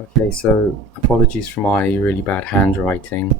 Okay, so apologies for my really bad handwriting.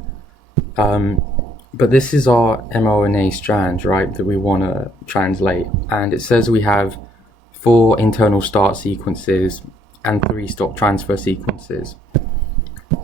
But this is our mRNA strand, right, that we want to translate. And it says we have 4 internal start sequences and 3 stop transfer sequences.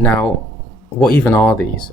Now, what even are these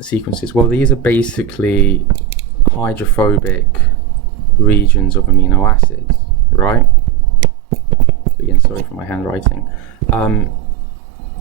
sequences? Well, these are basically hydrophobic regions of amino acids, right? Again, sorry for my handwriting.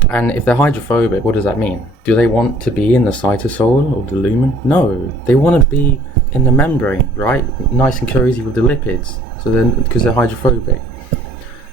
And if they're hydrophobic, what does that mean? Do they want to be in the cytosol or the lumen? No, they want to be in the membrane, right? Nice and cozy with the lipids. So then, because they're hydrophobic.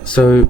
So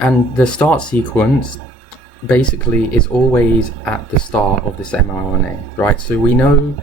and the start sequence basically is always at the start of this mRNA, right? So we know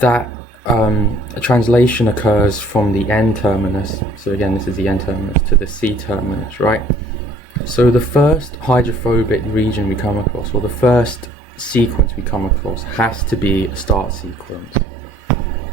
that a translation occurs from the N terminus. So again, this is the N terminus to the C terminus, right? So the first hydrophobic region we come across, or the first sequence we come across, has to be a start sequence.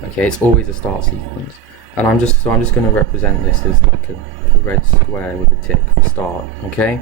Okay, it's always a start sequence. And I'm just going to represent this as like a red square with a tick for start, okay?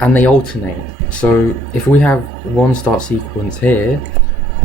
And they alternate. So if we have one start sequence here,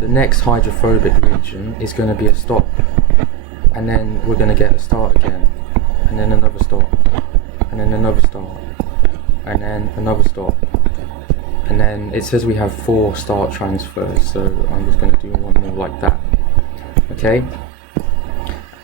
the next hydrophobic region is going to be a stop. And then we're going to get a start again. And then another stop. And then another start. And then another stop. And then it says we have 4 start transfers, so I'm just going to do one more like that. Okay?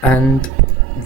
And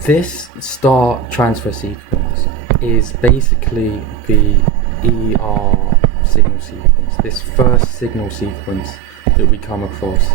this start transfer sequence is basically the ER signal sequence. This first signal sequence that we come across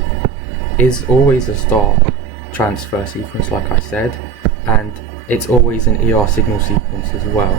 is always a start transfer sequence, like I said, and it's always an ER signal sequence as well.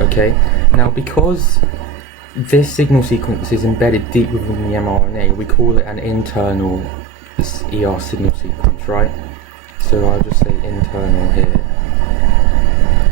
Okay, now because this signal sequence is embedded deep within the mRNA, we call it an internal ER signal sequence, right? So I'll just say internal here.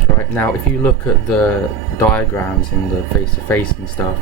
Right, now if you look at the diagrams in the face-to-face and stuff,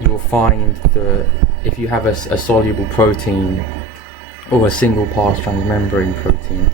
you will find that if you have a soluble protein or a single pass transmembrane protein,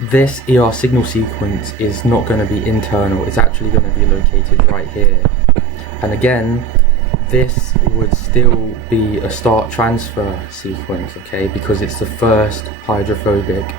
this ER signal sequence is not going to be internal, it's actually going to be located right here. And again, this would still be a start transfer sequence, okay, because it's the first hydrophobic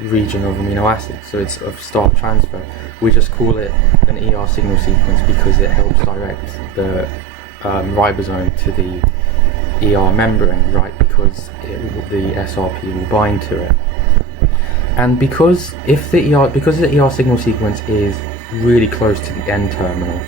region of amino acids, so it's a start transfer. We just call it an ER signal sequence because it helps direct the ribosome to the ER membrane, right, because the SRP will bind to it. And because the ER signal sequence is really close to the N terminal,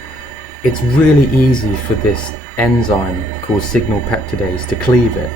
it's really easy for this enzyme called signal peptidase to cleave it,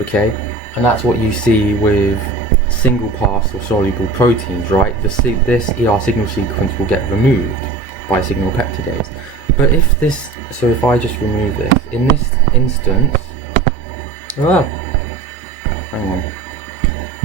okay? And that's what you see with single pass or soluble proteins, right? This ER signal sequence will get removed by signal peptidase. But if I just remove this, in this instance,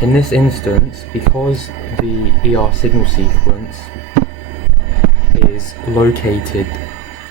in this instance, because the ER signal sequence is located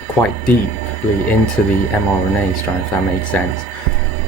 quite deeply into the mRNA strand, if that makes sense,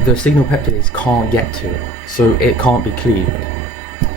the signal peptidase can't get to it, so it can't be cleaved,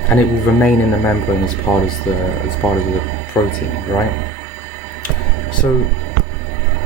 and it will remain in the membrane as part of the protein, right? So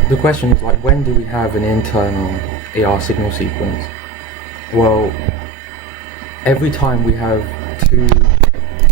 the question is, like, when do we have an internal ER signal sequence? Well, every time we have 2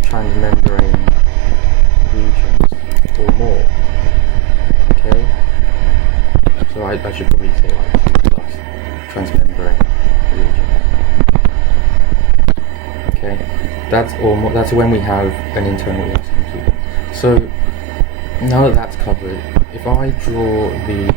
transmembrane regions or more, okay? So I should probably say like 2 plus transmembrane regions. Okay, that's when we have an internal ER signal sequence. So now that that's covered, if I draw the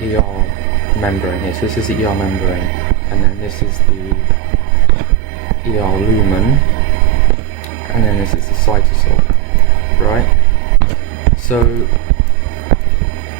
ER membrane here, so this is the ER membrane, and then this is the ER lumen, and then this is the cytosol, right? So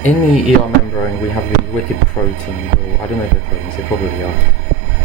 in the ER membrane we have the wicked proteins, or I don't know if they're proteins, they probably are,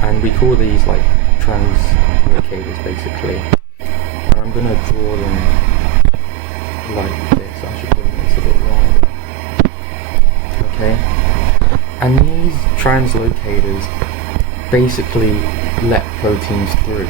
and we call these like translocators basically, and I'm going to draw them like this. I should bring this a bit wider, okay? And these translocators basically let proteins through,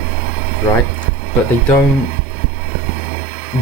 right? But they don't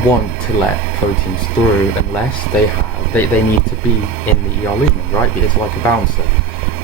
want to let proteins through unless they need to be in the ER lumen, right? It's like a bouncer.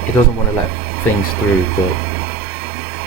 It doesn't want to let things through that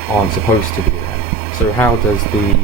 aren't supposed to be there. So how does the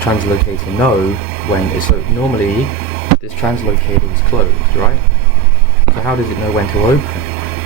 translocator know when? So normally this translocator is closed, right? So how does it know when to open?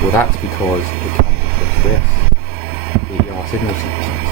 Well, that's because it comes across this, the ER signal sequence.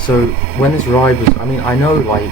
So when this ribosome, I mean, I know like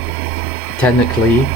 technically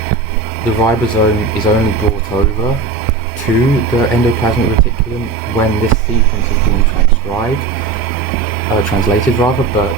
the ribosome is only brought over to the endoplasmic reticulum when this sequence is being translated rather, but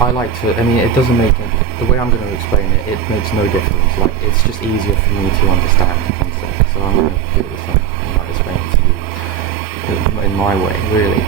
I like to, I mean, it doesn't make it, the way I'm going to explain it, it makes no difference. Like, it's just easier for me to understand the concept, so I'm going to do it the same, like explain it to you in my way, really.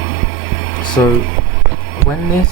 So when this,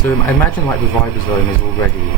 so imagine like the ribosome is already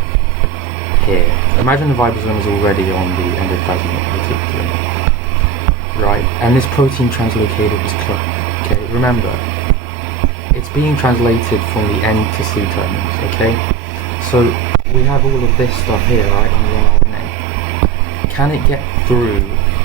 here. Imagine the ribosome is already on the endoplasmic reticulum, right? And this protein translocator is closed. Okay, remember, it's being translated from the N to C terminus. Okay, so we have all of this stuff here, right, on the mRNA. Can it get through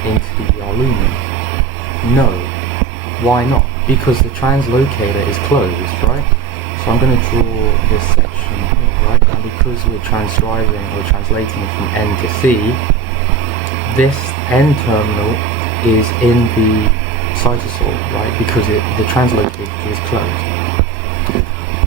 into the ER lumen? No. Why not? Because the translocator is closed, right? So I'm going to draw this section here, right? And because we're transcribing or translating from N to C, this N terminal is in the cytosol, right? Because the translocator is closed.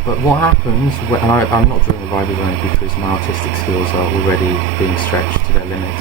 But what happens, and I'm not drawing the ribosome because my artistic skills are already being stretched to their limit,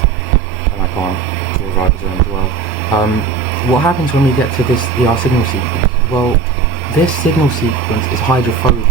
and I can't draw a ribosome as well. What happens when we get to this ER signal sequence? Well, this signal sequence is hydrophobic.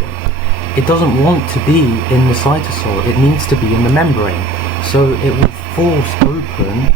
It doesn't want to be in the cytosol, it needs to be in the membrane. So it will force open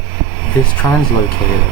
this translocator.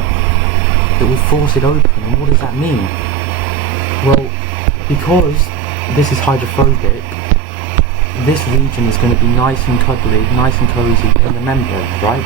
It will force it open, and what does that mean? Well, because this is hydrophobic, this region is going to be nice and cuddly, nice and cozy in the membrane, right?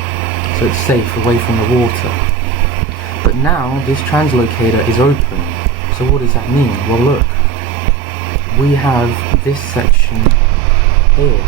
So it's safe away from the water. But now this translocator is open. So what does that mean? Well, look, we have this section here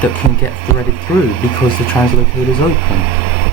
that can get threaded through because the translocator is open,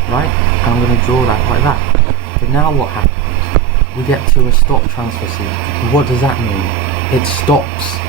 right? And I'm going to draw that like that. But now what happens? We get to a stop transfer sequence. What does that mean? It stops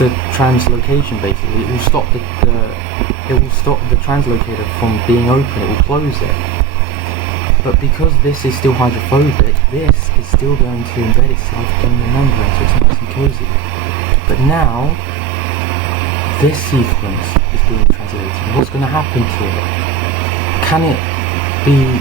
the translocation basically. It will stop the translocator from being open. It will close it. But because this is still hydrophobic, this is still going to embed itself in the membrane, so it's nice and cozy. But now, this sequence is being translated. What's going to happen to it? Can it be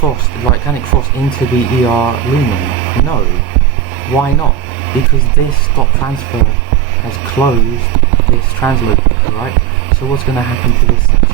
crossed? Like, can it cross into the ER lumen? No. Why not? Because this stop transfer has closed this translocator, right? So what's going to happen to this section?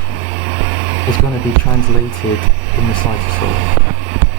It's going to be translated in the cytosol,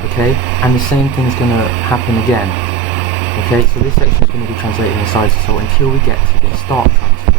okay? And the same thing is going to happen again, okay? So this section is going to be translated in the cytosol until we get to the start transfer.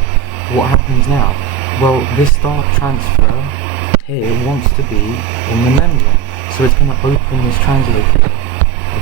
What happens now? Well, this start transfer here wants to be in the membrane, so it's going to open this translocator,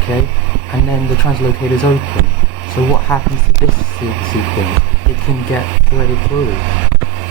okay? And then the translocator is open. So what happens to this sequence? It can get threaded through,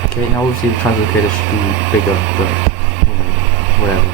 okay? Now obviously the translocator should be bigger, but whatever.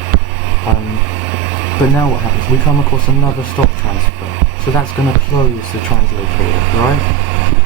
But now what happens? We come across another stop transfer. So that's going to close the translocator, right?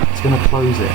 It's going to close it.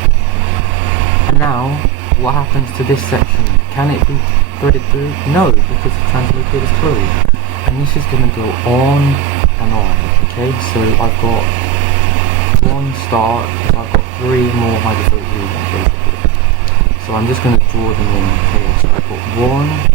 And now, what happens to this section? Can it be threaded through? No, because the translocator is closed. And this is going to go on and on, okay? So I've got one start, so I've got 3 more hydrophobic regions, basically. So I'm just going to draw them in here. So I've got 1.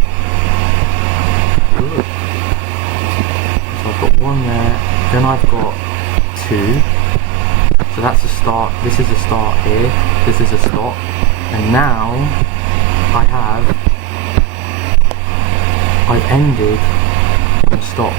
So I've got 1 there, then I've got 2, so that's a start, this is a start here, this is a stop, and now I've ended on a stop,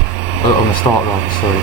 on a start rather, sorry.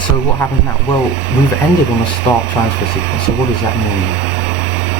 So what happens now? Well, we've ended on a start transfer sequence, so what does that mean?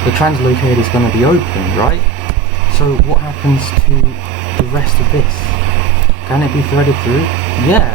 The translocator is going to be open, right? So what happens to the rest of this? Can it be threaded through? Yeah.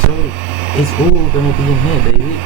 So it's all going to be in here, baby.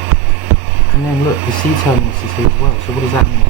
And then look, the C terminus is here as well. So what does that mean?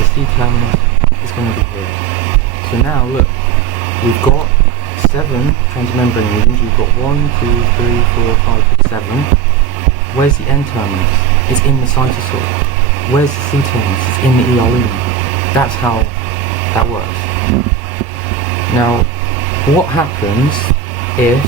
The C terminus is going to be here. So now look, we've got 7 transmembrane regions. We've got 1, 2, 3, 4, 5, 6, 7. Where's the N terminus? It's in the cytosol. Where's the C terminus? It's in the ER lumen. That's how that works. Now, what happens if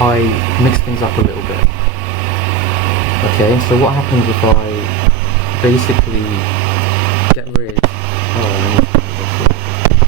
I mix things up a little bit? Okay, so what happens if I basically get rid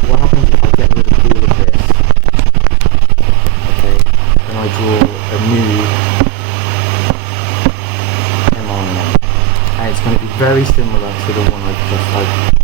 what happens if I get rid of all of this, okay, and I draw a new mRNA, and it's going to be very similar to the one I've just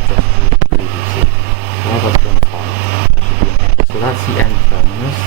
drew previously. So I've done 5, that should be an N. So that's the N terminus,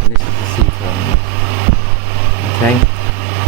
and this is the C terminus, okay,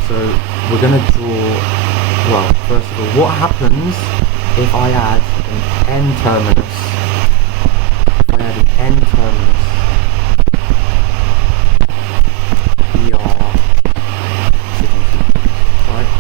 so we're going to draw, well, first of all, what happens if I add an N terminus? If I add an N terminus ER signature, right?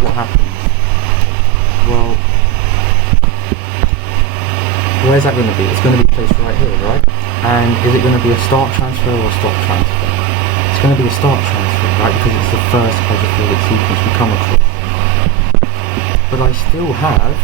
What happens? Well, where's that going to be? It's going to be placed right here, right? And is it going to be a start transfer or a stop transfer? It's going to be a start transfer, right? Because it's the first hydrophobic sequence we come across. But I still have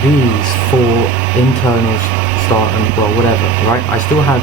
these 4 internal start and, well, whatever, right? I still have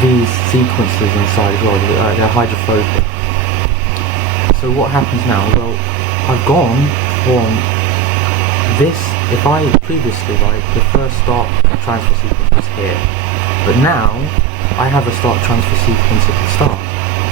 these sequences inside as well, they're hydrophobic. So what happens now? Well, I've gone from this, if I previously, right, the first start transfer sequence was here, but now I have a start transfer sequence at the start.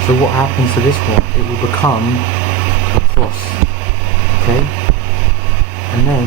So what happens to this one? It will become a cross, okay? And then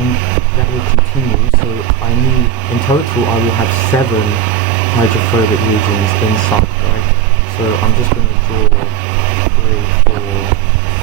that will continue, so I need, in total I will have 7 hydrophobic regions inside, right? So I'm just going to draw 3, 4,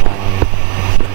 5, 6,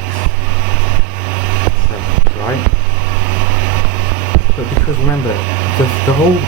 7, right? But because remember, the whole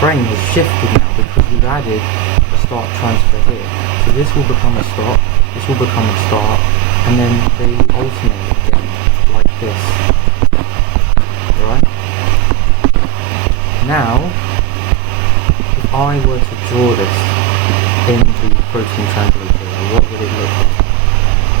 frame has shifted now because we've added a start transfer here. So this will become a stop, this will become a start, and then they alternate again, like this, right? Now, if I were to draw this into protein translocator, what would it look like?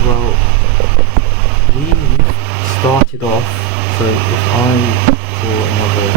Well, we started off, so if I draw another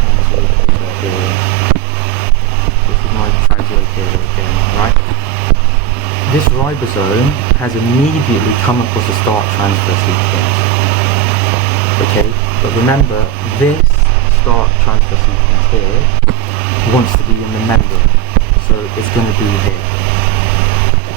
translocator here, this is my translocator again, right? This ribosome has immediately come across a start transfer sequence. Okay, but remember, this start transfer sequence here wants to be in the membrane, so it's going to be here,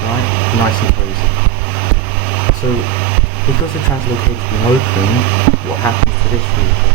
right? Nice and cozy. So, because the translocator has been opened, what happens to this region?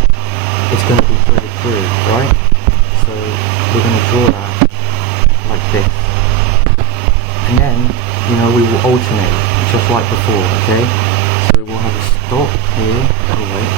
It's going to be threaded through, right? So, we're going to draw that like this. And then, you know, we will alternate, just like before, okay? So we'll have a stop here, oh wait,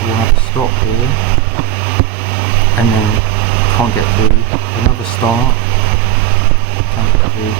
we'll have a stop here, and then can't get through, another start, can't get through,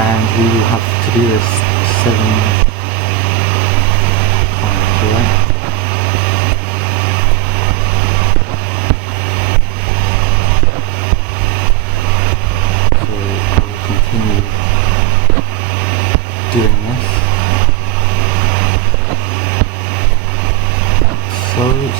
and we will have to do this 7 times, right? So I will continue doing this.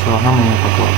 So how many have I got?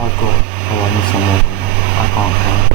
I've got, oh, I need some more. I can't count.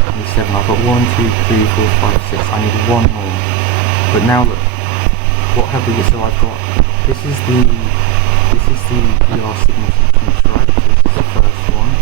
I need 7. I've got 1, 2, 3, 4, 5, 6. I need 1 more. But now look, what have we got? So I've got, this is the ER signal sequence, right? This is the first one,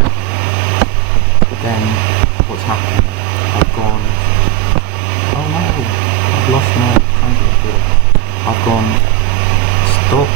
right? But then, what's happened? I've gone, oh no, I've lost my translocator. I've gone stop,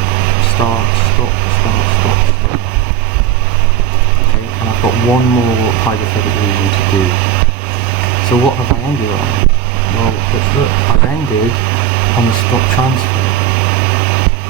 start, stop, start, stop, stop. Okay, and I've got 1 more hydrophobic region to do. So what have I ended on? Well, let's look. I've ended on the stop transfer,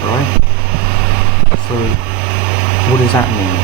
right? So what does that mean?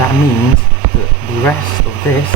That means that the rest of this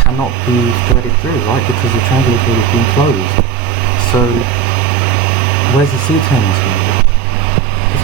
cannot be threaded through, right? Because the translocator has been closed. So where's the C terminus going to be?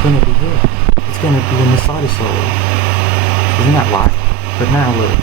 going to be here. It's going to be in the cytosol. Isn't that right? But now look,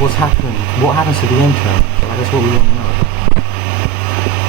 what happens to the end term? Right, that's what we want to know.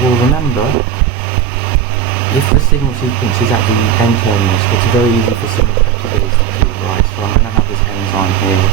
Well, remember, if the signal sequence is at the end terminus, it's very easy for signal peptidase to do, right? So I'm going to have this enzyme here,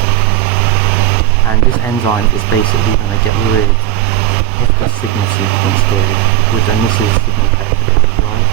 and this enzyme is basically going to get rid of the signal sequence here, and this is signal peptidase, right?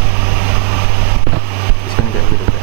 It's going to get rid of it.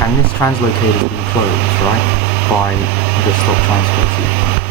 And this translocator has been closed, right, by the stop transfer sequence.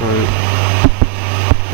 So,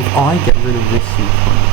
if I get rid of this sequence,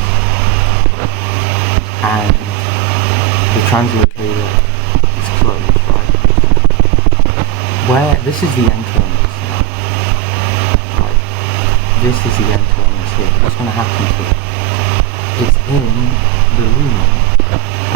and the translocator is closed, right, this is the end terminus, right, this is the end terminus here, what's going to happen to it? It's in the lumen,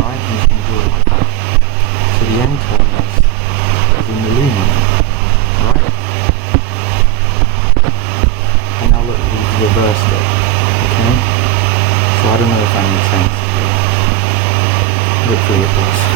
right, I'm just going to do it like that. So the end terminus is in the lumen, right? And now look, we've reversed it, okay? So I don't know if that makes sense. Hopefully it does.